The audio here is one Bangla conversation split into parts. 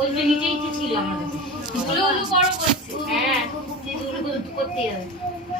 ওই যে নিচে ইচ্ছে ছিল আমার কাছে উলু উলু করো করছে হ্যাঁ যে উলু উলু করতে হবে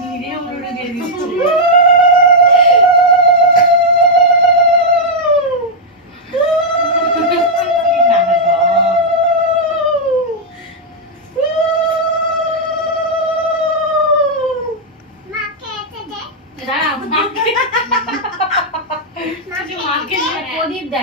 নিজে উলু দিয়ে দিচ্ছে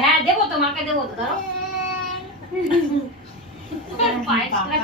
হ্যাঁ দেবো তো মাকে দেবো তো ধরো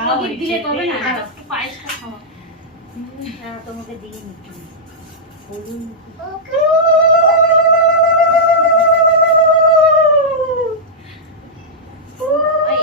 প্রদীপ দিলে তবে না পায়েসটা খাওয়া তোমাকে দিয়ে নিচ্ছি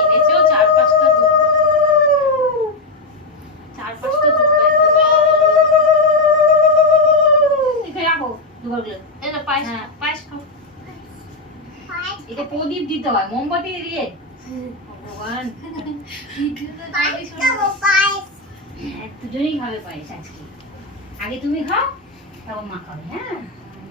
এনেছেও 4-5টা দুধ 4-5টা দুধ এখানে রাখো দুধগুলো এই না পায়েস পায়েস খাও এটা প্রদীপ দিতে হয় মোমবাতি দিয়ে ভগবান দুজনেই খাবে পায়েস আজকে আগে তুমি খাও তারপর মা খাবে হ্যাঁ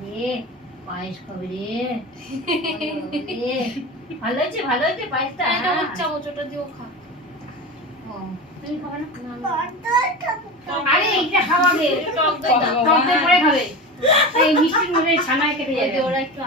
রে পায়েস খাবে রে ভালো হয়েছে পায়েসটা চামচ ওটা দিয়েও খা তুমি খাবে না আরে এইটা খাওয়াবে টক দই পরে খাবে এই মিষ্টির মধ্যে ছানা কেটে যাবে ওরা একটু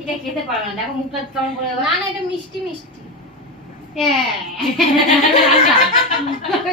এটা খেতে পারবে না দেখো মুখটা কেমন করে না না এটা মিষ্টি মিষ্টি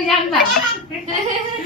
জানলাম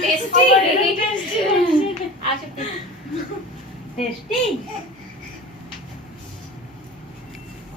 টেস্টি টেস্টি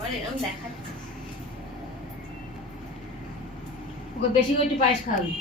এরকম দেখাচ্ছে ওকে বেশি করে একটু পায়েস খাওয়াবি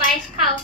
পায়েস খাও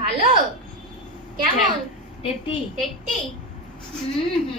ভালো কেমন টেস্টি টেস্টি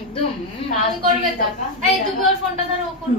একদম তুমি করবে তো এই তুমি ওর ফোনটা ধরো ও করো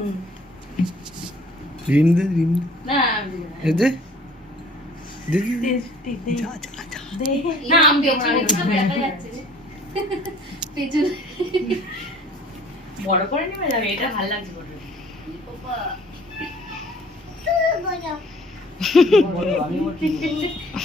রিম দে না এ দে দে টেস্টি যা দে না আমি দেখা যাচ্ছে পেছন বড় করে নেবে যাবে এটা ভালো লাগছে বড় বাবা বলো আমি বলছি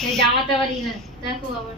এই জামাতে পারি না দেখো আবার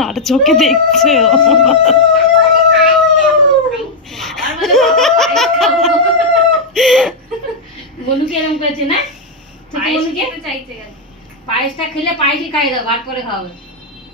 আর চোখে দেখছে বলুকে এরকম করেছে না পায়েস খেতে চাইছে পায়েসটা খেলে পায়েসই খাই দাও ভাত করে খাওয়াবে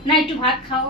না একটু ভাত খাও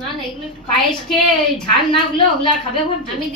না না এগুলো একটু পায়েস খেয়ে ঝাল না ওগুলো ওগুলো খাবে বলছো আমি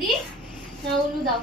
দিই না উলু দাও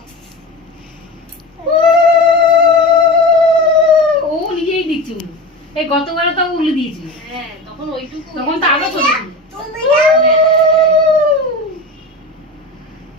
ও নিজেই দিচ্ছে উলু এই গতবারে তো উলু দিয়েছিল হ্যাঁ তখন ওইটুকু তখন তো আরো ছোট ছিল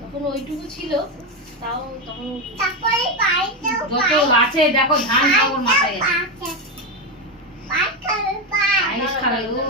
তখন ওইটুকু ছিল তাও তখন যত আছে দেখো ধান খাওয়ার মাথায় আছে পায়েস খাবে ও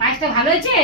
পায়েসটা ভালো হয়েছে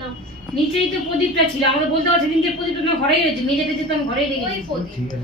না নিচেই তো প্রদীপটা ছিল আমাকে বলতে পারছি সেদিনকে প্রদীপটা তোমার ঘরেই রয়েছে মেঝেতে যে তো আমি ঘরেই রেখে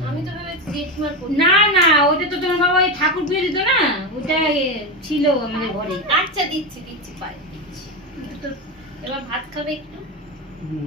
আমি তো ভেবেছি জেঠিমার প্রদীপ না না ওটা তো তোমার বাবা ওই ঠাকুর পুজো দিত না ওটা ছিল আমাদের ঘরে আচ্ছা দিচ্ছি পাই দিচ্ছি এবার ভাত খাবে একটু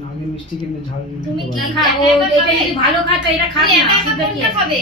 আগে মিষ্টি কিনে ঝাল তুমি কি খাও এটা যদি ভালো খাতো এটা খাবে না সেটা কি খাবে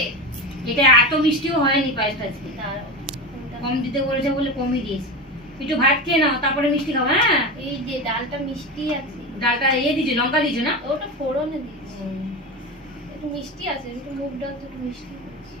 এটা এত মিষ্টিও হয়নি পায়েসটা আজকে কম দিতে বলেছে বলে কমই দিয়েছে একটু ভাত খেয়ে নাও তারপরে মিষ্টি খাও হ্যাঁ এই যে ডালটা মিষ্টি আছে ডালটা দিয়েছো লঙ্কা দিয়েছো না ওটা ফোড়নে দিয়েছি একটু মিষ্টি আছে একটু মুগ ডাল তো একটু মিষ্টি আছে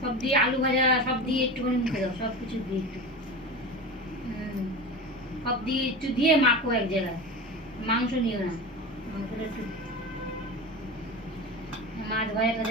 সব দিয়ে আলু ভাজা সব দিয়ে একটুখানি মুখে দাও সব কিছু দিয়ে একটু সব দিয়ে একটু দিয়ে মাখো এক জায়গায় মাংস নিও না মাংসটা একটু মাছ ভাজা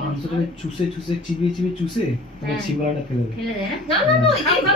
মাংসটাকে চুষে চিবিয়ে চুষে তারপর ছিবড়াটা ফেলে দে না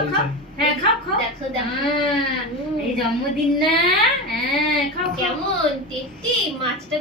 খাও হ্যাঁ খাও দেখো এই জন্মদিন না হ্যাঁ খাও কেমন টেস্টি মাছটা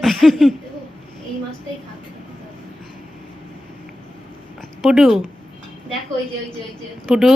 এই মাছটাই খাবে পুডু দেখো ওই যে পুডু